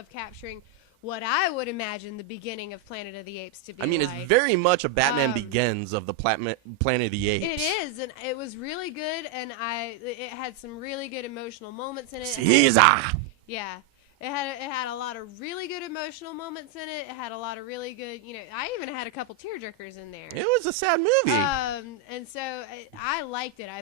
capturing what I would imagine the beginning of Planet of the Apes to be. I mean, like. it's very much a Batman Begins of the Planet of the Apes. It is, and it was really good, and it had some really good emotional moments in it. Caesar! Yeah. It had a lot of really good emotional moments in it. It had a lot of really good, I even had a couple tearjerkers in there. It was a sad movie. And so I liked it. I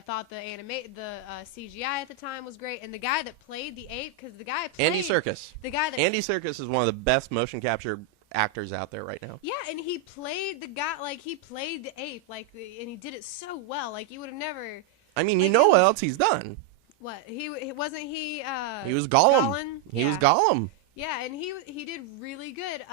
thought the CGI at the time was great, and the guy that played the ape, because the guy played Andy Serkis. The guy that Andy Serkis is one of the best motion capture actors out there right now. Yeah, and he played the guy he played the ape, and he did it so well. Like you would have never. I mean, what else he's done? What he wasn't he? He was Gollum. He was Gollum. Yeah, and he did really good.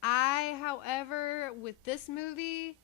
However, with this movie,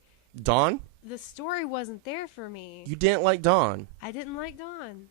Dawn, the story wasn't there for me. You didn't like Dawn. I didn't like Dawn.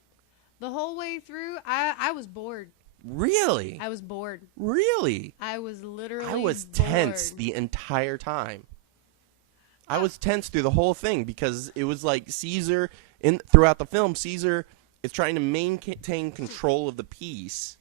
The whole way through, I was bored. Really? I was bored. Really? I was literally. I was bored. tense the entire time. I was tense through the whole thing because it was like Caesar throughout the film. Caesar is trying to maintain control of the peace,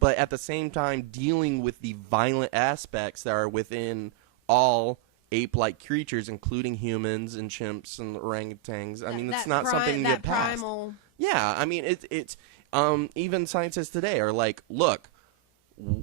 but at the same time dealing with the violent aspects that are within all ape-like creatures, including humans and chimps and orangutans. I mean, it's not something to get past. Primal. Yeah, I mean, it's even scientists today are like, look,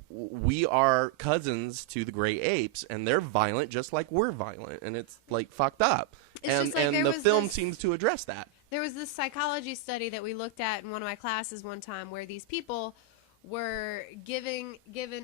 we are cousins to the great apes, and they're violent just like we're violent, and it's like fucked up. And the film seems to address that. There was this psychology study that we looked at in one of my classes one time where these people were given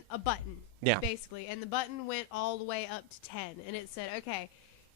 a button, basically, and the button went all the way up to 10, and it said, okay,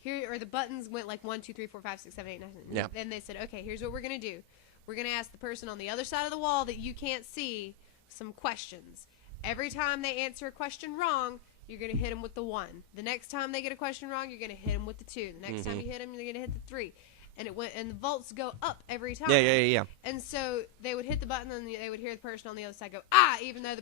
the buttons went like 1, 2, 3, 4, 5, 6, 7, 8, 9, 10. Yeah. And they said, okay, here's what we're going to do. We're going to ask the person on the other side of the wall that you can't see some questions. Every time they answer a question wrong, you're going to hit them with the 1. The next time they get a question wrong, you're going to hit them with the 2. The next time you hit them, you're going to hit the 3. And the volts go up every time. Yeah. And so they would hit the button, and they would hear the person on the other side go, even though the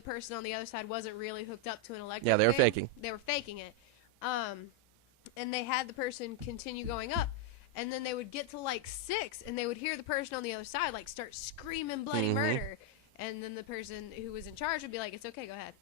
person on the other side wasn't really hooked up to an electric. Yeah, they were thing. faking. They were faking it. And they had the person continue going up. And then they would get to like 6, and they would hear the person on the other side like start screaming bloody murder. And then the person who was in charge would be like, "It's okay, go ahead,"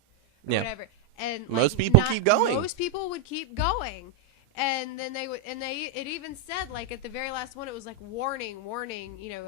or whatever. And most people keep going. Most people would keep going, and then it even said like at the very last one, it was like warning,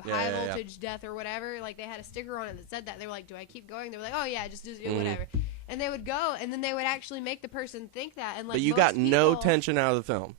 high voltage death or whatever. Like they had a sticker on it that said that. They were like, "Do I keep going?" They were like, "Oh yeah, just do whatever." And they would go, and then they would actually make the person think that. And like, but you got no tension out of the film.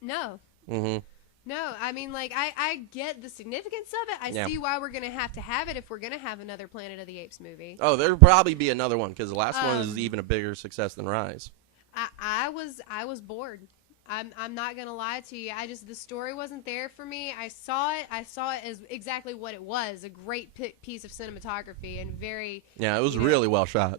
No. Mm-hmm. No, I mean, like, I get the significance of it. I see why we're going to have it if we're going to have another Planet of the Apes movie. Oh, there'll probably be another one, because the last one is even a bigger success than Rise. I was bored. I'm not going to lie to you. The story wasn't there for me. I saw it as exactly what it was, a great piece of cinematography and very... Yeah, it was really well shot.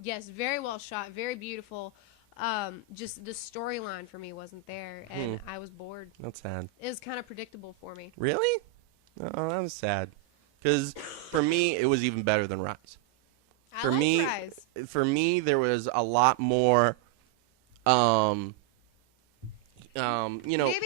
Yes, very well shot, very beautiful. Just the storyline for me wasn't there, and I was bored. That's sad. It was kind of predictable for me. Really? Oh, that was sad. Because for me, it was even better than Rise. I like Rise. For me, there was a lot more,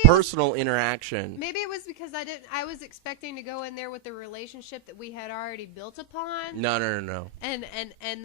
personal interaction. Maybe it was because I was expecting to go in there with the relationship that we had already built upon. No. And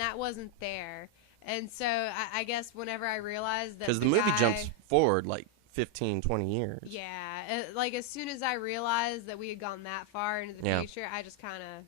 that wasn't there. And so I guess whenever I realized that because the movie jumps forward like 15, 20 years. Yeah, like as soon as I realized that we had gone that far into the future, I just kind of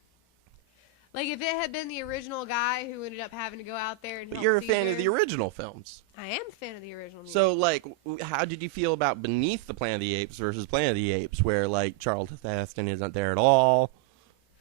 Like, if it had been the original guy who ended up having to go out there and But help you're a Caesar, fan of the original films. I am a fan of the original music. So, like, how did you feel about Beneath the Planet of the Apes versus Planet of the Apes, where, like, Charlton Heston isn't there at all?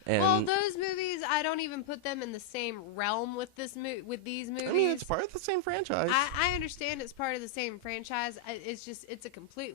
And, well, those movies, I don't even put them in the same realm with these movies. I mean, it's part of the same franchise. I understand it's part of the same franchise. It's just,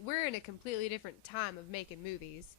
we're in a completely different time of making movies.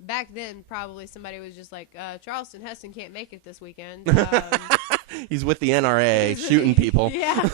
Back then, probably somebody was just like, Charlton Heston can't make it this weekend. He's with the NRA shooting people. Yeah.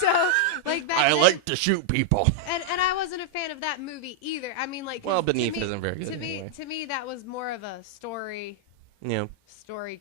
So, like, back I then, like to shoot people. And I wasn't a fan of that movie either. I mean, like, Well, Beneath to me, isn't very good anyway. To me, that was more of a story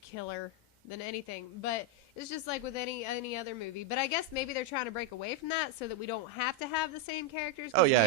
killer than anything. But it's just like with any other movie. But I guess maybe they're trying to break away from that so that we don't have to have the same characters. Oh, yeah,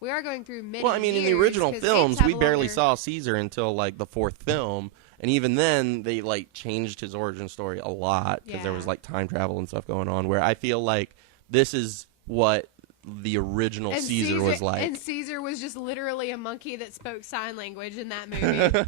We are going through many Well, I mean, in the years, original 'cause films, apes have we a barely longer- saw Caesar until, like, the fourth film. And even then, they, like, changed his origin story a lot because there was, Yeah. like, time travel and stuff going on, where I feel like this is what the original And Caesar was like. And Caesar was just literally a monkey that spoke sign language in that movie.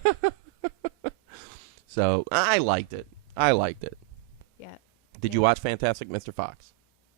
So, I liked it. Yeah. Did you watch Fantastic Mr. Fox?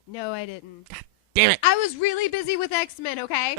No, I didn't. Damn it! I was really busy with X-Men, okay?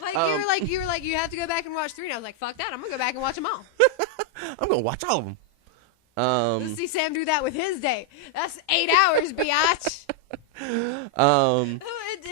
Like, you were like, you have to go back and watch 3. And I was like, fuck that. I'm going to go back and watch them all. I'm going to watch all of them. Let's see Sam do that with his day. That's 8 hours, biatch.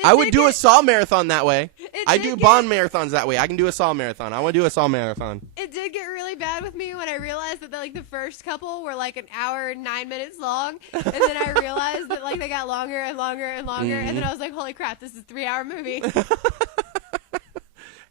I would do a Saw marathon that way. I do Bond marathons that way. I can do a Saw marathon. I want to do a Saw marathon. It did get really bad with me when I realized that like the first couple were like an hour and 9 minutes long, and then I realized that like they got longer and longer and longer, and then I was like, holy crap, this is a 3-hour movie.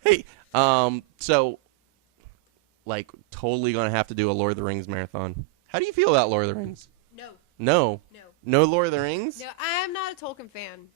Hey, so like totally gonna have to do a Lord of the Rings marathon. How do you feel about Lord of the Rings? No, Lord of the Rings. No, I am not a Tolkien fan.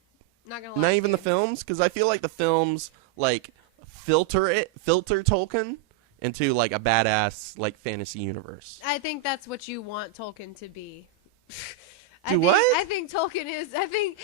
Not gonna lie. Not to even you. the films, because I feel like the films like filter Tolkien into like a badass like fantasy universe. I think that's what you want Tolkien to be. What? I think Tolkien is. I think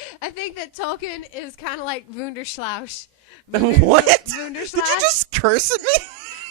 that Tolkien is kind of like Wunderschlausch. What? Wunderschlausch. Did you just curse at me?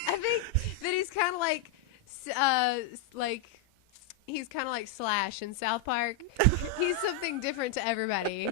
I think that he's kind of like he's kind of like Slash in South Park. He's something different to everybody.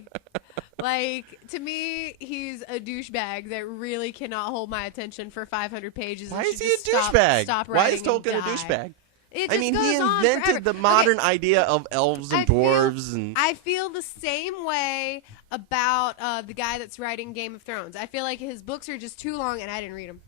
Like, to me, he's a douchebag that really cannot hold my attention for 500 pages. Why and is should he a just stop douchebag? Why writing is Tolkien a and die. douchebag? It I just mean, goes he on invented forever. the modern Okay, idea of elves and dwarves and. I feel the same way about the guy that's writing Game of Thrones. I feel like his books are just too long, and I didn't read them.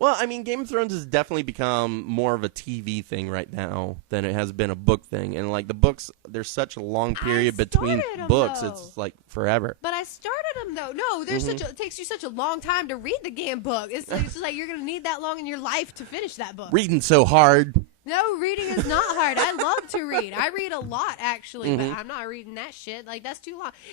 Well, I mean, Game of Thrones has definitely become more of a TV thing right now than it has been a book thing. And, like, the books, there's such a long period between started 'em, books. though. It's, like, forever. But I started them though. No, there's it takes you such a long time to read the damn book. It's just like you're gonna need that long in your life to finish that book. Reading so hard. No, reading is not hard. I love to read. I read a lot actually, but I'm not reading that shit. Like that's too long.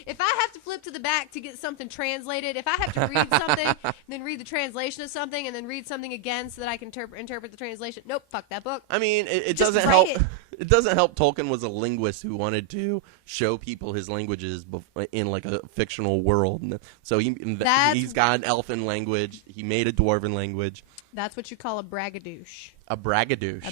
If I have to flip to the back to get something translated, if I have to read something, then read the translation of something, and then read something again so that I can interpret the translation. Nope, fuck that book. I mean, it Just doesn't write help. It doesn't help. Tolkien was a linguist who wanted to show people his languages in like a fictional world. So he's got an elfin language. He made a dwarven language. That's what you call a braggadouche. A braggadouche. A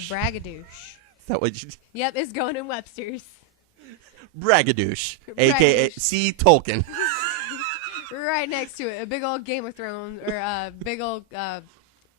braggadouche. Is that what you? Yep, it's going in Webster's. Braggadouche, a.k.a. see Tolkien. Right next to it, a big old Game of Thrones or a big old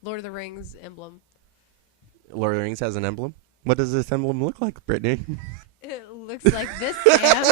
Lord of the Rings emblem. Lord of the Rings has an emblem. What does this emblem look like, Brittany? It looks like this, Sam.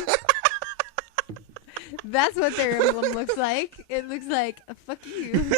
That's what their emblem looks like. It looks like a fuck you.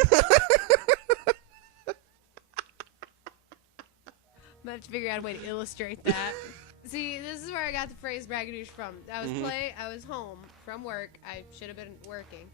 I'm gonna have to figure out a way to illustrate that. See, this is where I got the phrase braggadouche from. I was home from work. I should have been working.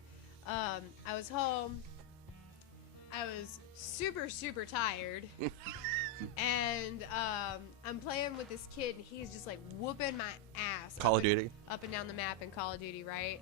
I was home. I was super, super tired. And I'm playing with this kid, and he's just like whooping my ass. Call of Duty. Up and down the map in Call of Duty, right?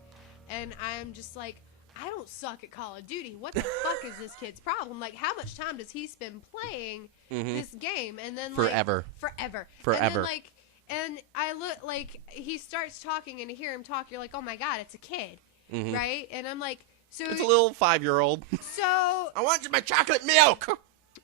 And I'm just like, I don't suck at Call of Duty. What the fuck is this kid's problem? Like, how much time does he spend playing this game? And then Forever. Forever. Forever. And then, like, and I look, like, he starts talking, and to hear him talk, you're like, oh my god, it's a kid, right? And I'm like, so It's a little 5-year-old. so I want my chocolate milk.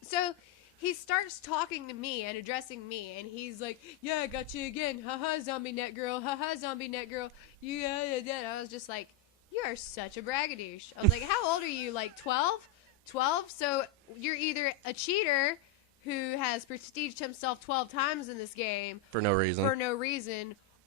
So he starts talking to me and addressing me, and he's like, yeah, I got you again. Haha, zombie net girl. Haha, zombie net girl. Yeah. I was just like, you are such a braggadouche. I was like, how old are you? Like 12? 12? So you're either a cheater who has prestiged himself 12 times in this game For no reason.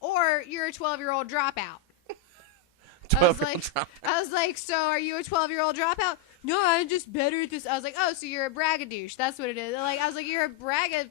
or you're a 12-year-old dropout. 12-year-old dropout. I was like, so are you a 12-year-old dropout? No, I'm just better at this. I was like, oh, so you're a braggadouche. That's what it is. Like, I was like, you're a braggadouche.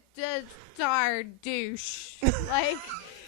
Like,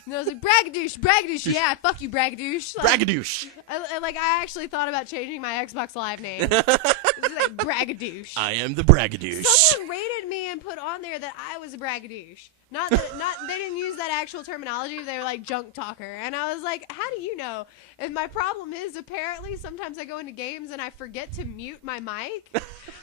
and I was like, braggadouche. Yeah, fuck you, braggadouche. Like, Braggadouche. I actually thought about changing my Xbox Live name. It's like braggadouche. I am the braggadouche. Someone rated me and put on there that I was a braggadouche. Not they didn't use that actual terminology. They were like junk talker, and I was like, how do you know? And my problem is apparently sometimes I go into games and I forget to mute my mic.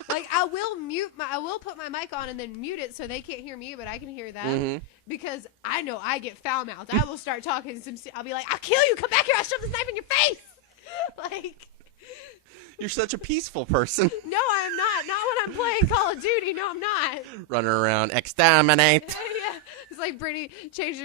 Like I will put my mic on and then mute it so they can't hear me, but I can hear them because I know I get foul mouthed. I will start talking I'll be like, I'll kill you. Come back here. I'll shove this knife in your face. Like. You're such a peaceful person. No, I'm not. Not when I'm playing Call of Duty. No, I'm not. Running around, exterminate. Yeah, it's like Brittany, change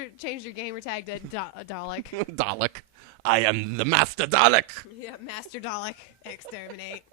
your gamer tag to Dalek. Dalek. I am the Master Dalek. Yeah, Master Dalek. Exterminate.